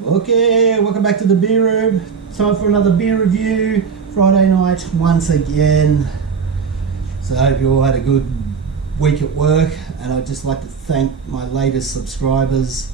Okay, welcome back to the beer room. Time for another beer review. Friday night once again. So I hope you all had a good week at work, and I'd just like to thank my latest subscribers.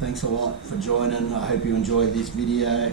Thanks a lot for joining. I hope you enjoyed this video.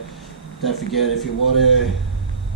Don't forget, if you want to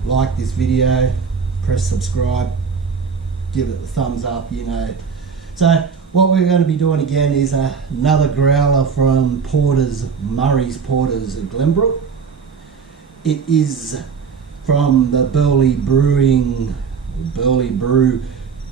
like this video, press subscribe, give it a thumbs up, you know. So what we're going to be doing again is another growler from Murray's Porters of Glenbrook. It is from the Burleigh Brew.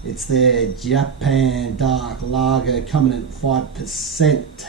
It's their Japan Dark Lager, coming at 5%.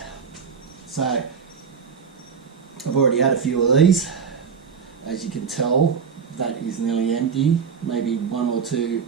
So I've already had a few of these. As you can tell, that is nearly empty. Maybe one or two,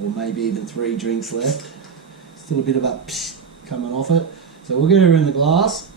or maybe even 3 drinks left. Still a bit of a psh coming off it. So we'll get her in the glass.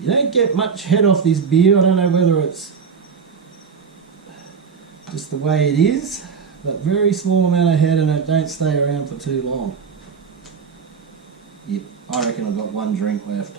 You don't get much head off this beer. I don't know whether it's just the way it is, but very small amount of head, and it don't stay around for too long. Yep, I reckon I've got 1 drink left.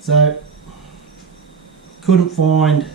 So couldn't find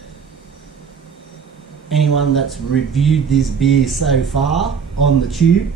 anyone that's reviewed this beer so far on the tube.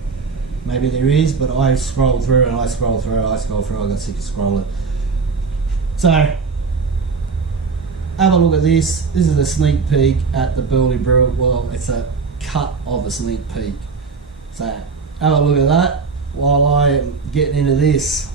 Maybe there is, but I scrolled through and I scrolled through. I got sick of scrolling. So have a look at this. This is a sneak peek at the Burleigh Brew. Well, it's a cut of a sneak peek. So have a look at that while I am getting into this.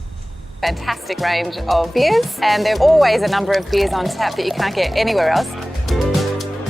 Fantastic range of beers, and there are always a number of beers on tap that you can't get anywhere else.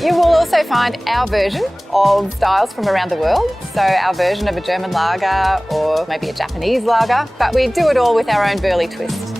You will also find our version of styles from around the world, so our version of a German lager or maybe a Japanese lager, but we do it all with our own Burleigh twist.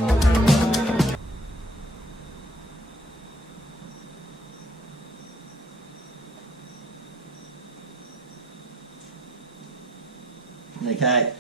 Okay,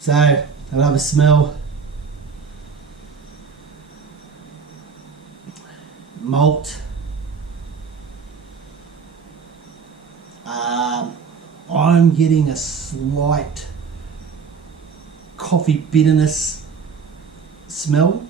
so I'll have a smell. Malt. I'm getting a slight coffee bitterness smell.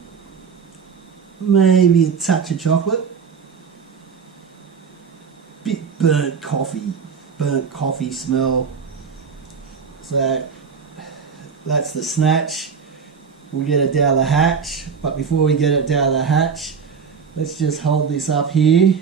Maybe a touch of chocolate. Bit burnt coffee smell. So that's the snatch. We'll get it down the hatch, but before we get it down the hatch, let's just hold this up here.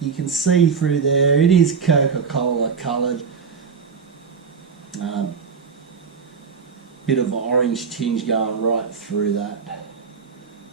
You can see through there, it is Coca-Cola coloured. Bit of orange tinge going right through that.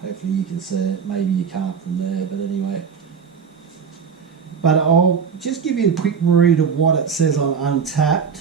Hopefully you can see it. Maybe you can't from there, but anyway. But I'll just give you a quick read of what it says on Untapped.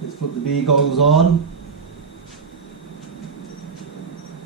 Let's put the beer goggles on.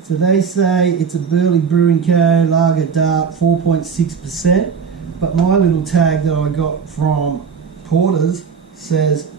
So they say it's a Burleigh Brewing Co. Lager Dark, 4.6%, but my little tag that I got from Porters says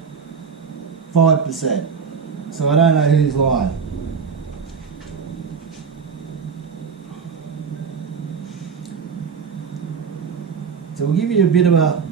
5%. So I don't know who's lying. So we'll give you a bit of a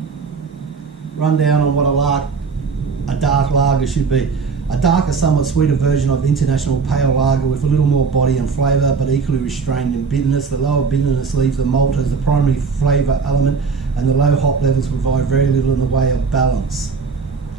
rundown on what a dark lager should be. A darker, somewhat sweeter version of international pale lager with a little more body and flavour, but equally restrained in bitterness. The lower bitterness leaves the malt as the primary flavour element, and the low hop levels provide very little in the way of balance.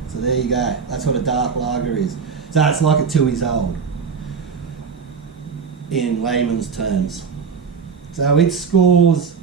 So there you go. That's what a dark lager is. So it's like a 2 years old, in layman's terms. So it scores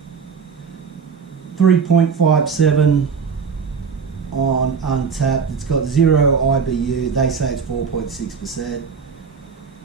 3.57 on Untapped. It's got 0 IBU. They say it's 4.6%.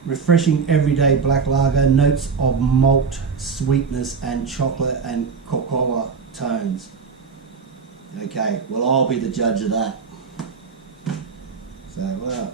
Refreshing everyday black lager, notes of malt, sweetness, and chocolate and cocoa tones. Okay, well, I'll be the judge of that. So, well,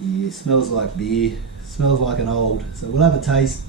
yeah, smells like beer. Smells like an old. So we'll have a taste.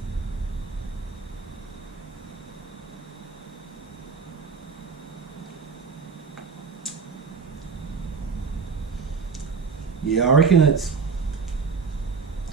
Yeah, I reckon it's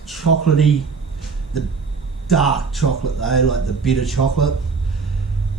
chocolatey, the dark chocolate though, like the bitter chocolate,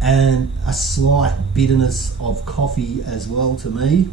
and a slight bitterness of coffee as well to me.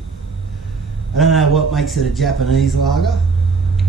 I don't know what makes it a Japanese lager.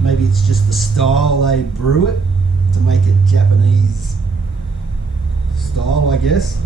Maybe it's just the style they brew it to make it Japanese style, I guess.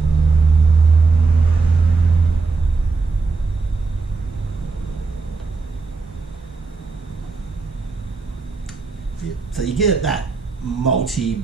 Yeah. So you get that malty,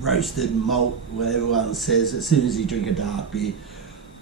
roasted malt, what everyone says as soon as you drink a dark beer.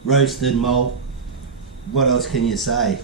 Roasted malt. What else can you say?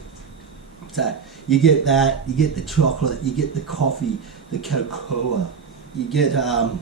So you get that, you get the chocolate, you get the coffee, the cocoa, you get a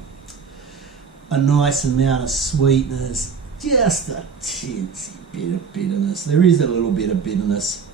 nice amount of sweetness, just a teensy bit of bitterness. There is a little bit of bitterness.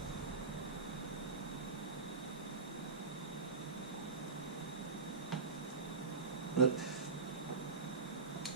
But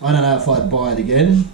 I don't know if I'd buy it again.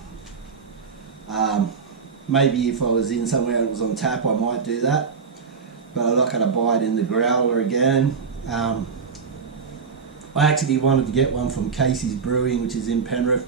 Maybe if I was in somewhere and it was on tap, I might do that. But I'm not going to buy it in the growler again. I actually wanted to get one from Casey's Brewing, which is in Penrith.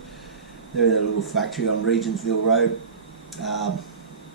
They're in a little factory on Regentsville Road.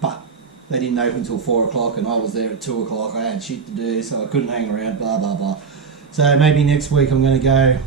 But they didn't open until 4 o'clock and I was there at 2 o'clock. I had shit to do, so I couldn't hang around, blah, blah, blah. So maybe next week I'm going to go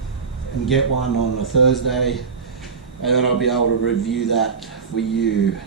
and get one on a Thursday, and then I'll be able to review that for you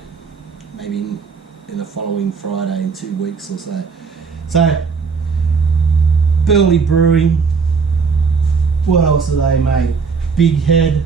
maybe in the following Friday in 2 weeks or so. So, Burleigh Brewing, what else do they make? Big Head,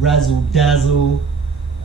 Razzle Dazzle,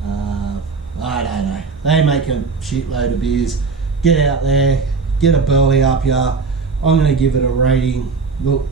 I don't know. They make a shitload of beers. Get out there, get a Burleigh up here. I'm going to give it a rating. Look,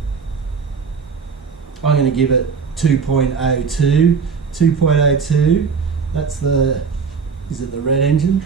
I'm going to give it 2.02. 2.02. That's the, is it the red engine?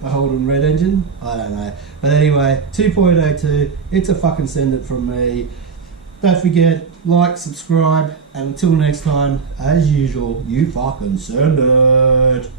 The Holden red engine? I don't know. But anyway, 2.02. It's a fucking send it from me. Don't forget, like, subscribe, and until next time, as usual, you fucking send it.